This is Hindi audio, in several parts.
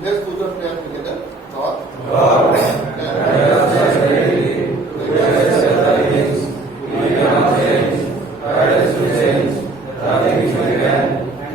Let's do the prayer together. God. God, grant us the ability to resist the things we cannot change, guide us to change the things we can,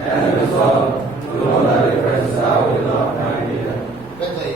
and resolve to know the difference thou will not find here. Let's say.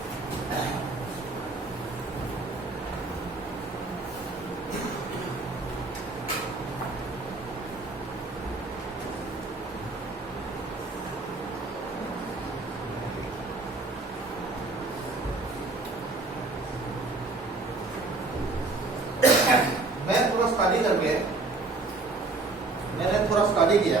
मैंने थोड़ा स्टडी किया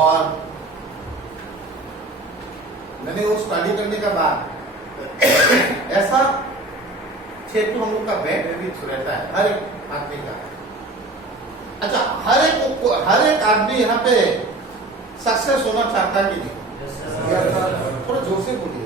और मैंने वो स्टडी करने के बाद ऐसा क्षेत्र हम लोग का बेनिफिट रहता है हर एक आदमी का। अच्छा, हर एक आदमी यहाँ पे सक्सेस होना चाहता है कि नहीं? थोड़ा जोर से बोलिए।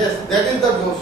यस, दैट इज द जोश।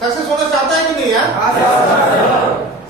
सक्सेस होना चाहता है कि नहीं यार?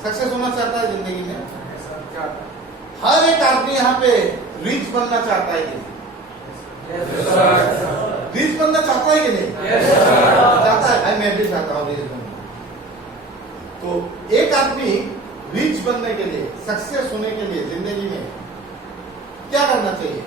सक्सेस होना चाहता है जिंदगी में। हर एक आदमी यहाँ पे रिच बनना चाहता है कि नहीं? रिच बनना चाहता है कि नहीं? चाहता है। मैं भी चाहता हूँ रिच बनना। तो एक आदमी रिच बनने के लिए, सक्सेस होने के लिए जिंदगी में क्या करना चाहिए?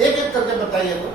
एक एक करके बताइए तो।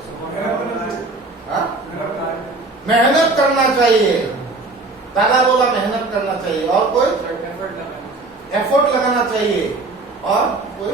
मेहनत करना चाहिए। दादा बोला मेहनत करना चाहिए। और कोई? एफर्ट लगाना चाहिए। और कोई?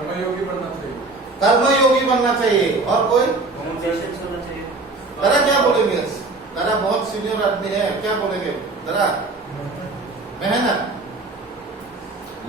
कर्मयोगी बनना चाहिए। कर्मयोगी बनना चाहिए। और कोई? पेशेंस होना चाहिए। दादा क्या बोलेंगे? दादा बहुत सीनियर आदमी है, क्या बोलेंगे दादा? मेहनत,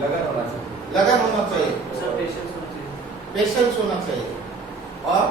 लगन होना चाहिए। लगन होना चाहिए। पेशेंस होना चाहिए। पेशेंस होना चाहिए। और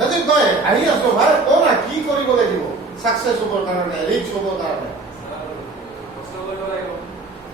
নদীর কয় আহি আছো ভাই কোনা কি কৰিব লাগিব সাকসেস হ'বৰ কাৰণে, ৰিচ হ'বৰ কাৰণে?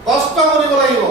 কষ্ট কৰিব লাগিব।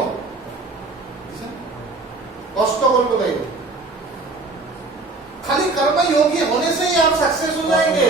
কষ্ট কৰিব লাগিব। खाली कर्म योगी होने से ही आप सक्सेस हो जाएंगे।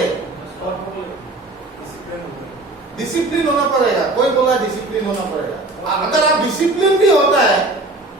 डिसिप्लिन होना पड़ेगा। कोई बोला डिसिप्लिन होना पड़ेगा। अगर आप डिसिप्लिन भी होता है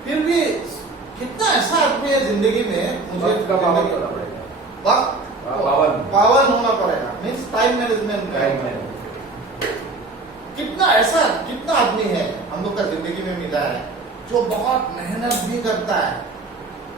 फिर भी कितना ऐसा आदमी है जिंदगी में, मुझे पावन होना पड़ेगा। Means time management. कितना आदमी है हम लोग का जिंदगी में मिला है जो बहुत मेहनत भी करता है,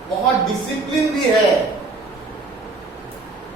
बहुत डिसिप्लिन भी है,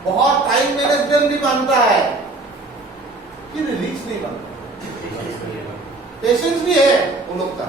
बहुत टाइम मैनेजमेंट भी बनता है, फिर रिच नहीं बनता। पेशेंस भी है वो लोग का,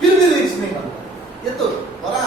फिर भी रिच नहीं बनता। ये तो बड़ा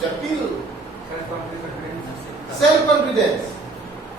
जटिल। सेल्फ कॉन्फिडेंस,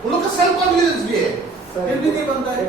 उन लोग का सेल्फ कॉन्फिडेंस भी है, फिर भी नहीं बनता है।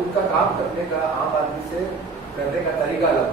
उनका काम करने का आम आदमी से करने का तरीका अलग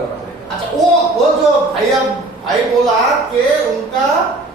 होना चाहिए। अच्छा, वो जो भाई बोला कि उनका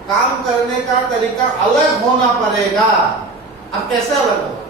काम करने का तरीका अलग होना पड़ेगा। अब कैसे अलग होगा?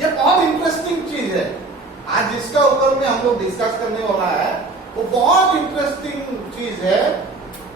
ये बहुत इंटरेस्टिंग चीज है। आज जिसका ऊपर में हम लोग डिस्कस करने वाला है वो बहुत इंटरेस्टिंग चीज है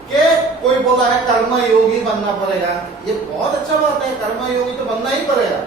कि कोई बोला है कर्म योगी बनना पड़ेगा। ये बहुत अच्छा बात है, कर्म योगी तो बनना ही पड़ेगा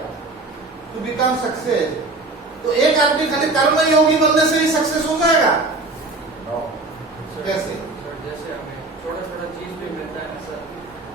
टू बिकम सक्सेस। तो एक आदमी खाली कर्म योगी बनने से ही सक्सेस हो जाएगा? कैसे? जैसे हमें छोटा छोटा चीज भी मिलता है ना सर,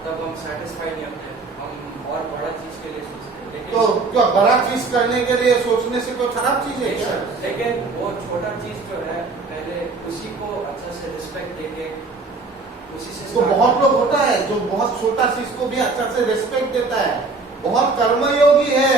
तब हम सेटिस्फाई नहीं होते, हम और बड़ा चीज के लिए सोचते हैं। लेकिन तो क्या बड़ा चीज करने के लिए सोचने से कोई खराब चीज है क्या? लेकिन वो छोटा चीज जो है पहले उसी को अच्छा से रिस्पेक्ट देके उसी से तो बहुत लोग होता है जो बहुत छोटा चीज को भी अच्छा से रिस्पेक्ट देता है, बहुत कर्मयोगी है,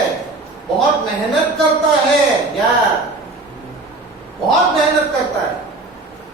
बहुत मेहनत करता है यार, बहुत मेहनत करता है,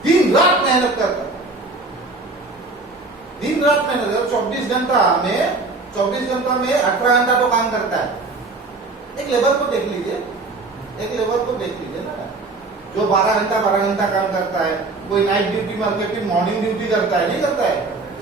दिन रात मेहनत करता है, दिन रात मेहनत करता है। 24 घंटा में 18 घंटा तो काम करता है। एक लेबर को देख लीजिए, ना, जो 12 घंटा काम करता है। कोई नाइट ड्यूटी मार्केट की मॉर्निंग ड्यूटी करता है, नहीं करता है?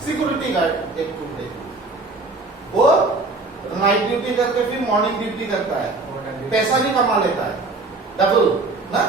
सिक्योरिटी गार्ड एक टुकड़े, वो नाइट ड्यूटी करके फिर मॉर्निंग ड्यूटी करता है, पैसा भी कमा लेता है डबल ना।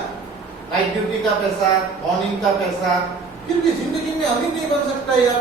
नाइट ड्यूटी का पैसा, मॉर्निंग का पैसा, फिर भी जिंदगी में अमीर नहीं बन सकता यार,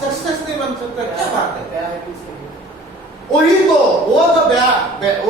सक्सेस नहीं बन सकता, क्या बात है? वही तो वो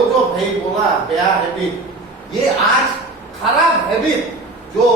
जो भाई बोला बया हैबिट, ये आज खराब हैबिट जो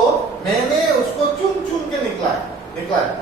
मैंने उसको चुन चुन के निकला है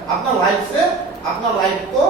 अपना लाइफ को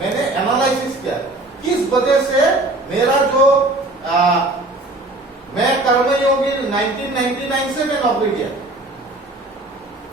मैंने एनालिसिस किया, किस वजह से मेरा जो मैं कर्मयोगी 1999 से मैं नौकरी किया,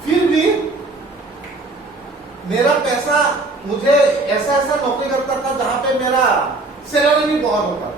फिर भी मेरा पैसा, मुझे ऐसा नौकरी करता था जहां पे मेरा सैलरी भी बहुत होता था,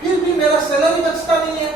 फिर भी मेरा सैलरी बचता नहीं है।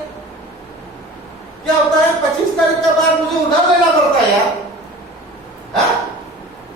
क्या होता है 25 तारीख का बाद मुझे उधार लेना पड़ता है यार,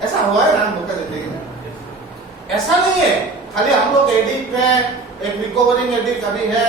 ऐसा हुआ है ना हम लोग का जिंदगी में? ऐसा नहीं है खाली हम लोग एडिक्ट है, एक रिकवरिंग एडिक्ट अभी है,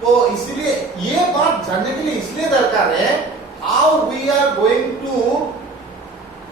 तो इसलिए ये बात जानने के लिए इसलिए दरकार है how we are going to,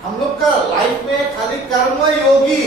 हम लोग का लाइफ में खाली कर्मयोगी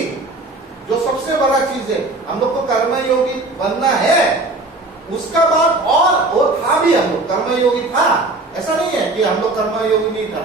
जो सबसे बड़ा चीज है, हम लोग को कर्मयोगी बनना है, उसका बाद और वो था भी, हम लोग कर्मयोगी था, ऐसा नहीं है कि हम लोग कर्मयोगी नहीं था।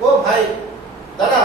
वो भाई दादा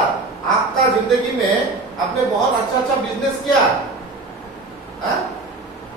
आपका जिंदगी में आपने बहुत अच्छा बिजनेस किया,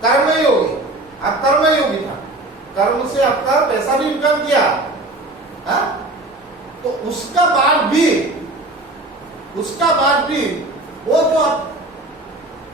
कर्मयोगी, आप कर्मयोगी था, कर्म से आपका पैसा भी इनकम किया, तो उसका बाद भी वो जो आप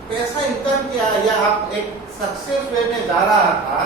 पैसा इनकम किया या आप एक सक्सेस वे में जा रहा था,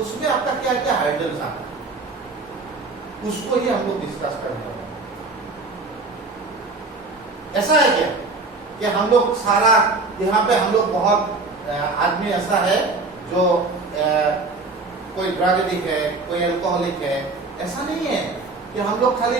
उसमें आपका क्या क्या हाइडल्स आता, उसको ही हम लोग डिस्कस करने वाले। ऐसा है क्या कि हम लोग सारा यहाँ पे हम लोग बहुत आदमी ऐसा है जो कोई ड्रग एडिक्ट है, कोई अल्कोहलिक है, ऐसा नहीं है कि हम लोग खाली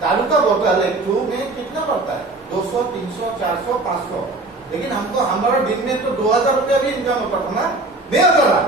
दारू का बोतल एक टू में कितना पड़ता है 200, 300, 400, 500, लेकिन हमको हमारे दिन में तो 2000 रुपया भी इनकम होता था ना, नहीं होता था।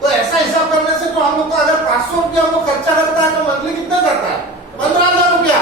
तो ऐसा हिसाब करने से तो हम लोग को अगर 500 रुपया हमको खर्चा करता है तो मंथली कितना जाता है 15,000 रुपया,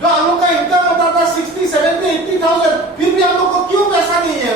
जो हम लोग का इनकम होता था 60, 70, 80,000, फिर भी हम लोग को क्यों पैसा नहीं है?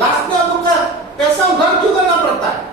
लास्ट में हम लोग का पैसा उधार क्यों करना पड़ता है?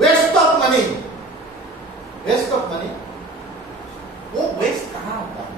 Waste of money, waste of money. वो वेस्ट कहाँ होता है?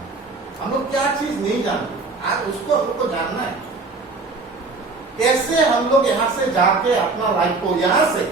हम लोग क्या चीज नहीं जानते, आज उसको हम लोग को जानना है। कैसे हम लोग यहाँ से जाके अपना लाइफ को यहाँ से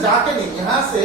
जाके नहीं, यहाँ से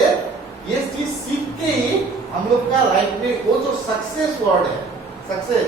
ये चीज सीख के ही हम लोग का लाइफ में वो जो सक्सेस वर्ड है, सक्सेस,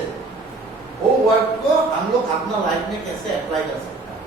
वो वर्ड को हम लोग अपना लाइफ में कैसे अप्लाई कर सकते हैं।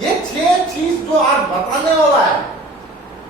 ये 6 चीज जो आज बताने वाला है,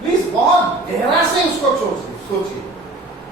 प्लीज बहुत गहरा से उसको सोचिए।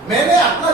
मैंने अपना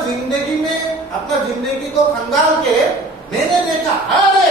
जिंदगी को खंगाल के मैंने देखा, अरे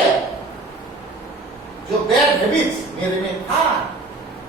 जो बैड हैबिट्स मेरे में था,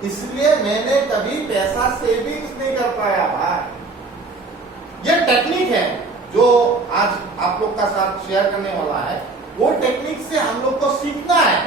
इसलिए मैंने कभी पैसा सेविंग्स नहीं कर पाया भाई। ये टेक्निक है जो आज आप लोग का साथ शेयर करने वाला है। वो टेक्निक से हम लोग को सीखना है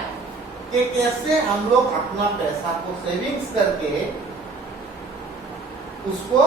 कि कैसे हम लोग अपना पैसा को सेविंग्स करके उसको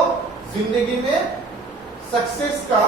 जिंदगी में सक्सेस का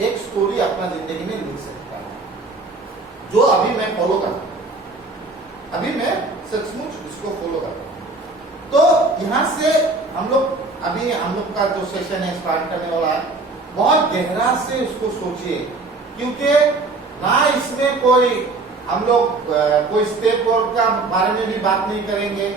एक स्टोरी अपना जिंदगी में लिख सकता है, जो अभी मैं फॉलो करता हूं। अभी मैं सचमुच इसको फॉलो करता हूं। तो यहां से हम लोग का जो सेशन है स्टार्ट करने वाला है, बहुत गहरा से उसको सोचिए, क्योंकि ना इसमें हम लोग कोई स्टेप वर्क का बारे में भी बात नहीं करेंगे,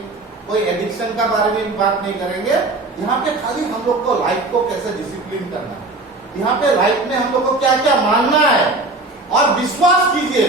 कोई एडिक्शन का बारे में भी बात नहीं करेंगे। यहाँ पे खाली हम लोग को लाइफ को कैसे डिसिप्लिन करना है, यहाँ पे लाइफ में हम लोग को क्या क्या मानना है। और विश्वास कीजिए,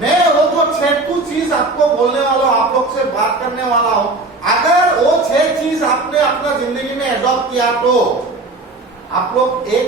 मैं वो जो 6 चीज आपको बोलने वाला हूँ, आप लोग से बात करने वाला हूँ, अगर वो 6 चीज आपने अपना जिंदगी में एडॉप्ट किया तो आप लोग एक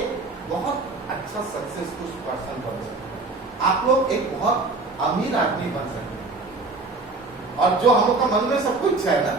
बहुत अच्छा सक्सेसफुल पर्सन बन सकते हैं, आप लोग एक बहुत अमीर आदमी बन सकते हैं। और जो हम लोग का मन में सबको इच्छा है ना,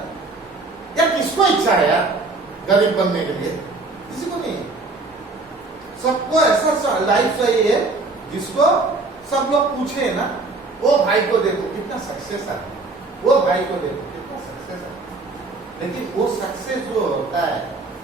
या किसको इच्छा है यार गरीब बनने के लिए? किसी को नहीं है। सबको ऐसा लाइफ चाहिए जिसको सब लोग पूछे ना, वो भाई को देखो कितना सक्सेस है, वो भाई को देखो कितना सक्सेस है। लेकिन वो सक्सेस जो होता है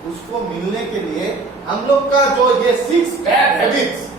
उसको मिलने के लिए हम लोग का जो ये 6 बैड हैबिट्स,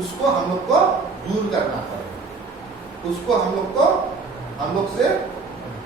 उसको हम लोग को दूर करना पड़ेगा, उसको हम लोग से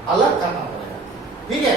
अलग करना पड़ेगा। ठीक है?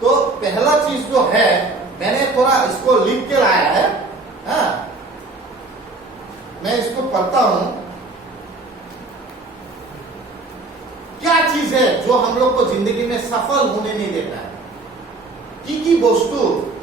तो पहला चीज जो है मैंने थोड़ा इसको लिख के लाया है, हाँ? मैं इसको पढ़ता हूं। क्या चीज है जो हम लोग को जिंदगी में सफल होने नहीं देता है? की বস্তু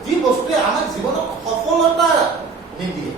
जी বস্তু हमारे जीवन को सफलता नहीं दिए।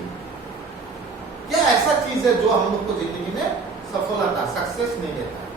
क्या ऐसा चीज है जो हम लोग को जिंदगी में सफलता सक्सेस नहीं देता है?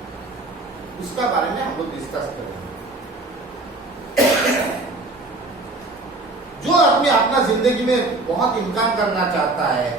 उसका बारे में हम लोग डिस्कस करेंगे। जो आदमी अपना जिंदगी में बहुत इनकम करना चाहता है,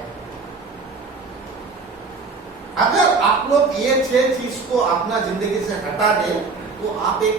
अगर आप लोग ये 6 चीज को अपना जिंदगी से हटा दे तो आप एक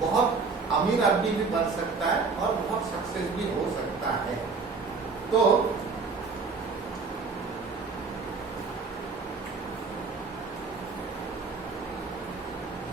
बहुत अमीर आदमी भी बन सकता है और बहुत सक्सेस भी हो सकता है। तो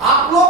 आप लोग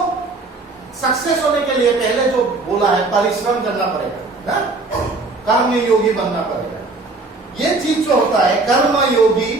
सक्सेस होने के लिए पहले जो बोला है परिश्रम करना पड़ेगा ना, कर्म योगी बनना पड़ेगा। ये चीज जो होता है कर्म योगी,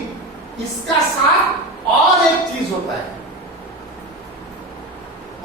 इसका साथ और एक चीज होता है,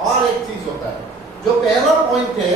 और एक चीज होता है जो पहला पॉइंट है।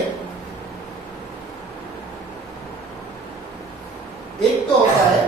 एक तो होता है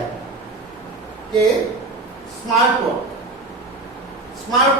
कि स्मार्ट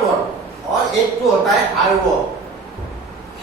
वर्क और एक तो होता है हार्ड वर्क।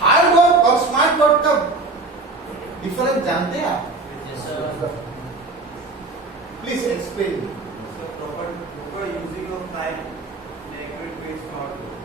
हार्ड वर्क और स्मार्ट वर्क का डिफरेंस जानते हैं आप? Please explain. proper using of time in accurate way is not good.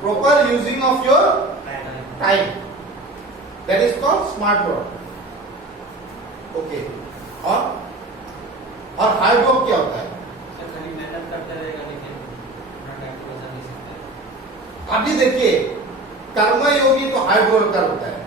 Proper using of your Time. time, that is called smart work. Okay. और हार्ड वर्क क्या होता है? सर खाली मेहनत करते रहेगा लेकिन अपना टाइम को बचा नहीं सकता। अभी देखिए कर्मयोगी तो हार्ड वर्कर होता है।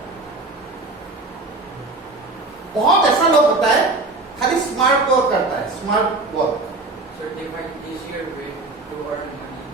बहुत ऐसा लोग होता है खाली स्मार्ट वर्क करता है, smart work. Sir, define easier way to earn money.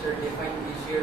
Sir, define easier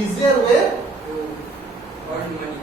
easier way to earn money.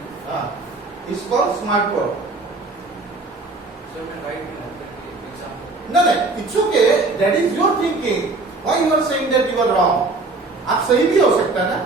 Is called smart work. Sir, मैं right में example. No, it's okay. That is your thinking. Why you are saying that you are wrong? आप सही भी हो सकता है ना।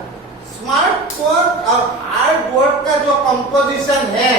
स्मार्ट वर्क और हार्ड वर्क का जो कंपोजिशन है,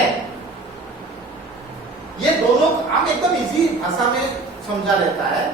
ये दोनों हम एकदम इजी भाषा में समझा लेता है।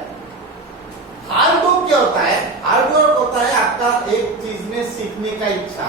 हार्ड वर्क क्या होता है? हार्ड वर्क होता है आपका एक चीज में सीखने का इच्छा,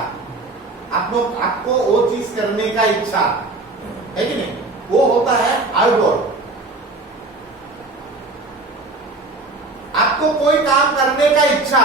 आपको वो चीज करने का इच्छा है कि नहीं, वो होता है हार्ड वर्क। आपको कोई काम करने का इच्छा,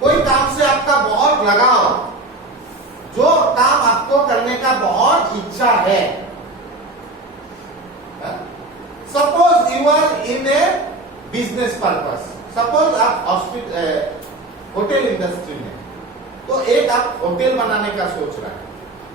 कोई काम से आपका बहुत लगाव, जो काम आपको करने का बहुत इच्छा है। Suppose you are in a business purpose, suppose आप होटल इंडस्ट्री में, तो एक आप होटल बनाने का सोच रहा है,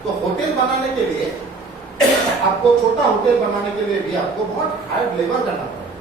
तो होटल बनाने के लिए आपको छोटा होटल बनाने के लिए भी आपको बहुत हार्ड लेबर करना पड़ेगा।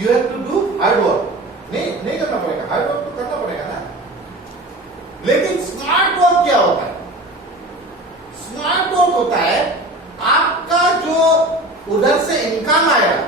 You have to do hard work. नहीं करना पड़ेगा, हार्ड वर्क तो करना पड़ेगा ना। लेकिन स्मार्ट वर्क क्या होता है? स्मार्ट वर्क होता है आपका जो उधर से इनकम आएगा,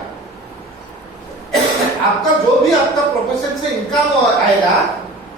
आपका जो भी आपका प्रोफेशन से इनकम आएगा,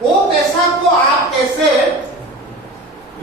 वो पैसा को आप कैसे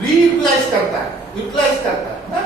यूटिलाइज करता है ना?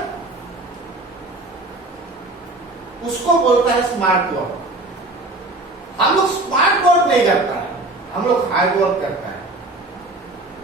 उसको बोलता है स्मार्ट वर्क। हम लोग स्मार्ट वर्क नहीं करता है, हम लोग हार्ड वर्क करता है।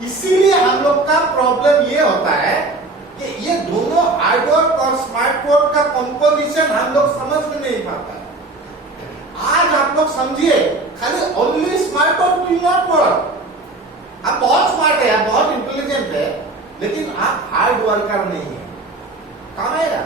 इसीलिए हम लोग का प्रॉब्लम ये होता है कि ये दोनों हार्ड वर्क और स्मार्ट वर्क का कंपोजिशन हम लोग समझ में नहीं पाता है। आज आप लोग समझिए, खाली only smart work do not work. आप बहुत स्मार्ट है, आप बहुत इंटेलिजेंट है, लेकिन आप हार्ड वर्कर नहीं है। काम आएगा?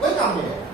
कोई काम नहीं है।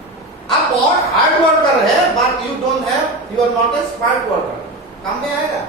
आप बहुत हार्ड वर्कर है, but you don't have, you are not a smart worker. काम में आएगा?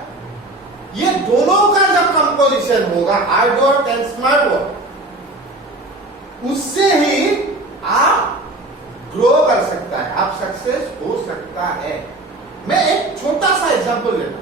ये दोनों का जब कंपोजिशन होगा, hard work and smart work, उससे ही आप ग्रो कर सकता है, आप सक्सेस हो सकता है। मैं एक छोटा सा एग्जांपल लेता हूं,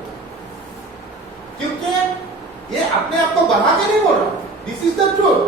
क्योंकि ये अपने आप को बढ़ा के नहीं बोल रहा, दिस इज द ट्रूथ।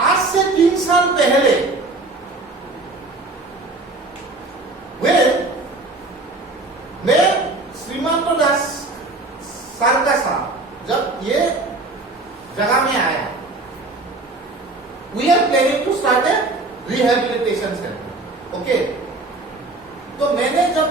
आज से 3 साल पहले मैं श्रीमंत दास सर का साहब जब ये जगह में आया, we are planning to start a rehabilitation centre. Okay, तो मैंने जब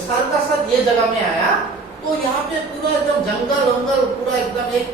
साल का साथ ये जगह में आया तो यहाँ पे पूरा एकदम जंगल वंगल, पूरा एकदम एक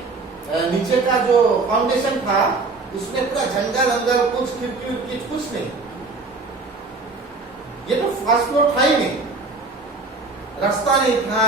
नीचे का जो फाउंडेशन था उसमें पूरा जंगल वंगल, कुछ खिड़की कुछ नहीं। ये तो फर्स्ट फ्लोर था ही नहीं, रास्ता नहीं था,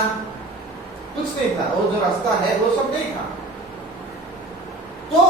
कुछ नहीं था, वो जो रास्ता है वो सब नहीं था। तो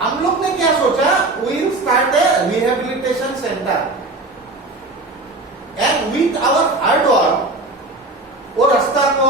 हम लोग ने क्या सोचा, we will start a rehabilitation centre and with our hard work वो रास्ता को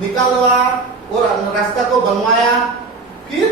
निकालवा, वो रास्ता को बनवाया। फिर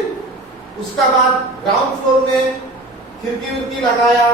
उसका बाद ग्राउंड फ्लोर में खिड़की विड़की लगाया।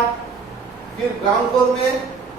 फिर ग्राउंड फ्लोर में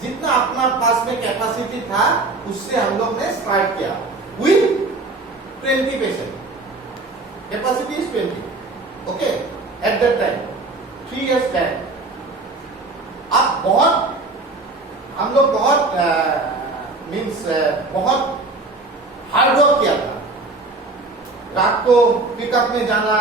जितना अपना पास में कैपेसिटी था उससे हम लोग ने स्टार्ट किया with 20 patient, capacity is 20। Okay, at that time 3 years back. अब बहुत हम लोग बहुत बहुत हार्ड वर्क किया था। रात को पिकअप में जाना,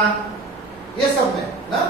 ये सब में ना,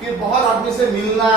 फिर बहुत आदमी से मिलना,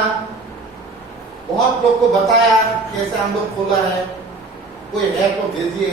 बहुत लोग को बताया कैसे हम लोग खोला है, कोई है तो भेजिए।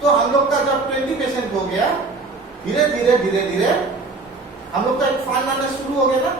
तो हम लोग का जब 20 पेशेंट हो गया, धीरे धीरे हम लोग का एक फंड आना शुरू हो गया ना।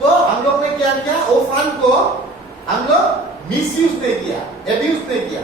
तो हम लोग ने क्या किया, वो फंड को हम लोग मिसयूज नहीं किया, एब्यूज नहीं किया,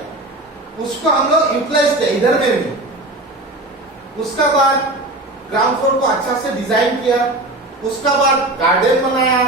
उसको हम लोग यूटिलाइज किया इधर में भी। उसका बाद ग्राउंड फ्लोर को अच्छा से डिजाइन किया, उसका बाद गार्डन बनाया,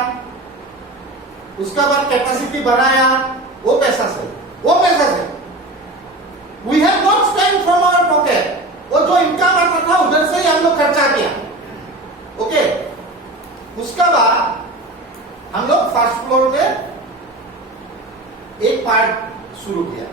उसका बाद कैपेसिटी बनाया। वो पैसा से we have not spend from our pocket, वो जो इनकम आता था उधर से ही हम लोग खर्चा किया। ओके, उसका बाद हम लोग फर्स्ट फ्लोर में एक पार्ट शुरू किया,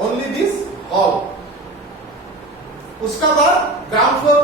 ओनली दिस हॉल। उसका बाद ग्राउंड फ्लोर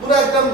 पूरा एकदम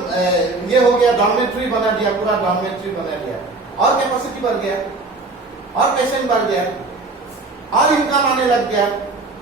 ये हो गया, डॉर्मेट्री बना दिया, पूरा डॉर्मेट्री बना दिया, और कैपेसिटी बढ़ गया, और पेशेंट बढ़ गया, और इनकम आने लग गया।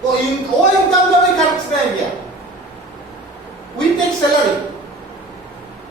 तो वो इनकम जो भी खर्च नहीं गया, वी टेक सैलरी,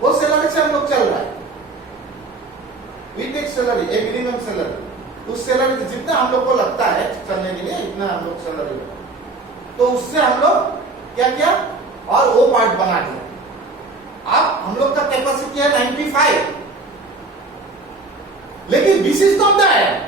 वो सैलरी से हम लोग चल रहा है। We take salary, a minimum salary, उस सैलरी जितना हम लोग को लगता है चलने के लिए इतना हम लोग सैलरी, तो उससे हम लोग क्या किया, और वो पार्ट बना दिया। अब हम लोग का कैपेसिटी है 95, लेकिन this is not the end,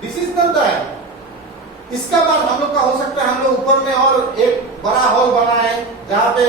this is not the end. इसका बाद हम लोग का हो सकता है हम लोग ऊपर में और एक बड़ा हॉल बनाए, जहां पे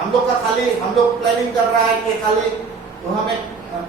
हम लोग का खाली, हम लोग प्लानिंग कर रहा है कि खाली वहां में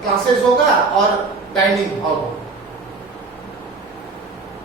क्लासेस होगा और डाइनिंग हॉल होगा,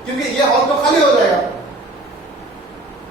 क्योंकि ये हॉल तो खाली हो जाएगा।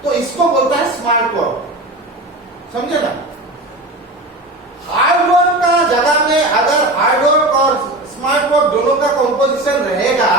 तो इसको बोलता है स्मार्ट वर्क, समझे ना। हार्ड वर्क का जगह में अगर हार्ड वर्क और स्मार्ट वर्क दोनों का कंपोजिशन रहेगा,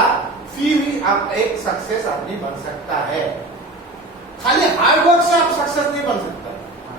फिर ही आप एक सक्सेस आदमी बन सकता है। खाली हार्ड वर्क से आप सक्सेस नहीं बन सकता,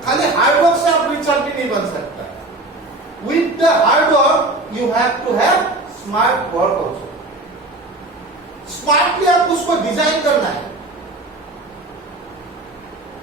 खाली हार्ड वर्क से आप रिचर भी नहीं बन सकता। With the hard work you have to have smart work also. Smartly आप उसको डिजाइन करना है।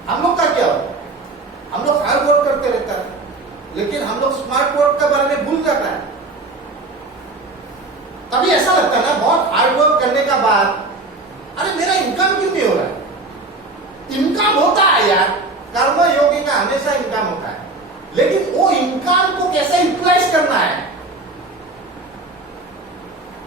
हम लोग का क्या होता है, हम लोग हार्ड वर्क करते रहता है, लेकिन हम लोग स्मार्ट वर्क के बारे में भूल जाता है। तभी ऐसा लगता है ना, बहुत हार्ड वर्क करने का बाद, अरे मेरा इनकम क्यों नहीं हो रहा है। इनकम होता है यार, कर्म योगी का हमेशा इनकम होता है, लेकिन वो इनकम को कैसे यूटिलाइज करना है,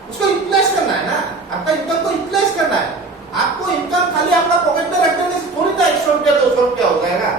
उसको यूटिलाइज करना है ना। आपका इनकम को यूटिलाइज करना है। आपको इनकम खाली आपका पॉकेट में रख देने से थोड़ी ना 100 रुपया 200 रुपया हो जाएगा,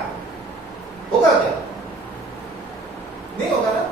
होगा क्या, नहीं होगा ना।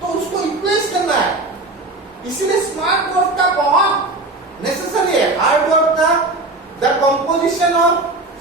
तो उसको यूटिलाइज करना है। इसीलिए स्मार्ट वर्क का बहुत नेसेसरी है। हार्ड वर्क का, the composition of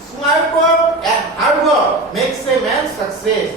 smart work and hard work makes a man success.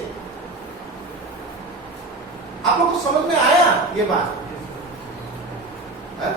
आप लोग को समझ में आया ये बात है?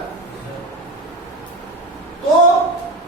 तो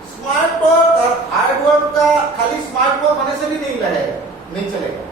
स्मार्ट वर्क और हार्ड वर्क का खाली स्मार्ट वर्क होने से भी नहीं चलेगा,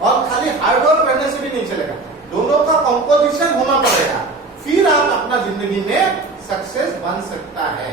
और खाली हार्ड वर्क करने से भी नहीं चलेगा। दोनों का कंपोजिशन होना पड़ेगा, फिर आप अपना जिंदगी में सक्सेस बन सकता है।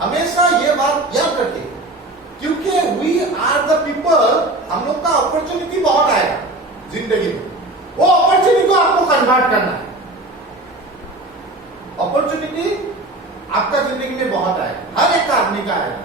हमेशा ये बात याद रखिए, क्योंकि अपॉर्चुनिटी बहुत आएगा जिंदगी में, वो अपॉर्चुनिटी को आपको कन्वर्ट करना है। अपॉर्चुनिटी आपका जिंदगी में बहुत आएगा, हर एक आदमी का आएगा,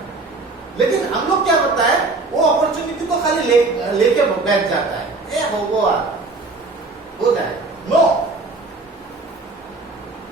लेकिन हम लोग क्या होता है, वो अपॉर्चुनिटी को खाली लेके बैठ जाता है, ए हो जाए। No,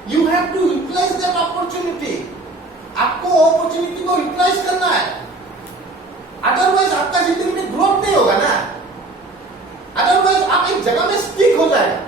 you have to utilise that opportunity. आपको अपॉर्चुनिटी को यूटिलाइज करना है, अदरवाइज आपका जिंदगी में ग्रोथ नहीं होगा ना, अदरवाइज आप एक जगह में स्टिक हो जाएगा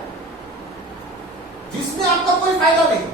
जिसमें आपका कोई फायदा नहीं,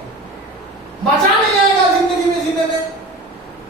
मजा नहीं आएगा जिंदगी में जीने में,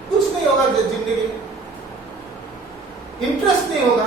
कुछ नहीं होगा जिंदगी में, इंटरेस्ट नहीं होगा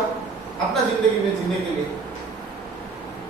अपना जिंदगी में जीने के लिए।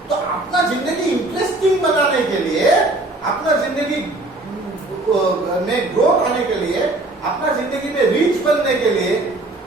तो अपना जिंदगी इंटरेस्टिंग बनाने के लिए, अपना जिंदगी में ग्रोथ आने के लिए, अपना जिंदगी में रिच बनने के लिए,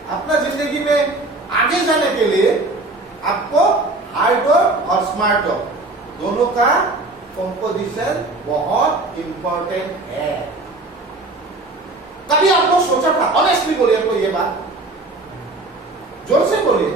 अपना जिंदगी में आगे जाने के लिए आपको हार्ड वर्क और स्मार्ट वर्क दोनों का कंपोजिशन बहुत इंपॉर्टेंट है। कभी आप लोग सोचा था, ऑनेस्टली बोलिए तो ये बात, जोर से बोलिए,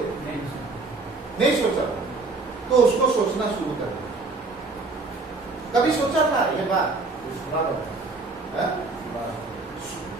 नहीं सोचा, तो उसको सोचना शुरू कर। कभी सोचा था ये बात?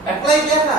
अप्लाई किया था?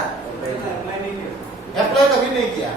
अप्लाई कभी नहीं किया।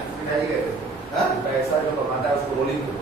पैसा जो कमाता है उसको रोलिंग करो।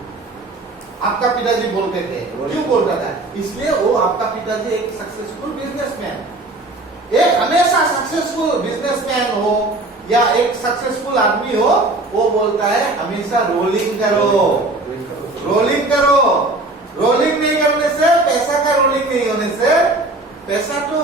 आपका पिताजी बोलते थे, क्यों बोलता था? इसलिए वो आपका पिताजी एक सक्सेसफुल बिजनेसमैन, एक हमेशा सक्सेसफुल बिजनेसमैन हो या एक सक्सेसफुल आदमी हो, वो बोलता है हमेशा रोलिंग करो, रोलिंग करो। रोलिंग नहीं करने से, पैसा का रोलिंग नहीं होने से, पैसा तो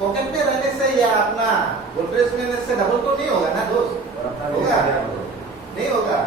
पॉकेट में रहने से या अपना गोदरेज में रहने से डबल तो नहीं होगा ना दोस्त, होगा? नहीं होगा।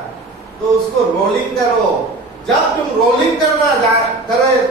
तो उसको रोलिंग करो। जब तुम रोलिंग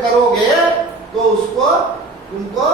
करोगे तो उसको तुमको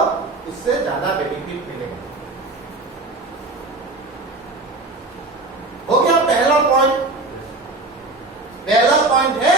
उससे ज्यादा बेनिफिट मिलेगा। हो गया पहला पॉइंट। पहला पॉइंट है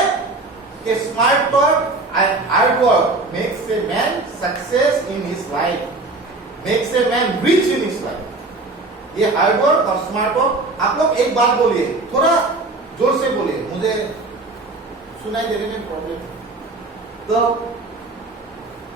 कि smart work and hard work makes a man success in his life, makes a man rich in his life. ये हार्ड वर्क और स्मार्ट वर्क। आप लोग एक बात बोलिए, थोड़ा जोर से बोलिए, मुझे सुनाई देने में प्रॉब्लम, तो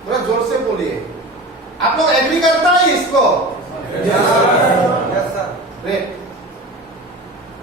थोड़ा जोर से बोलिए। आप लोग एग्री करता है इसको? Yes sir. ग्रेट।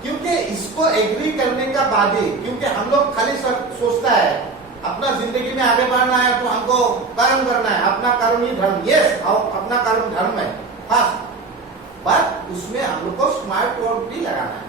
क्योंकि इसको एग्री करने का बाद ही, क्योंकि हम लोग खाली सोचता है अपना जिंदगी में आगे बढ़ना है तो हमको कर्म करना है, अपना कर्म ही धर्म। यस, अपना कर्म धर्म है फर्स्ट, बट उसमें हम लोग को स्मार्ट वर्क भी लगाना है।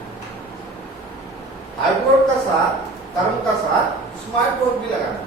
हार्ड वर्क का साथ, कर्म का साथ स्मार्ट वर्क भी लगाना है।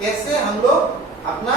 कैसे हम लोग अपना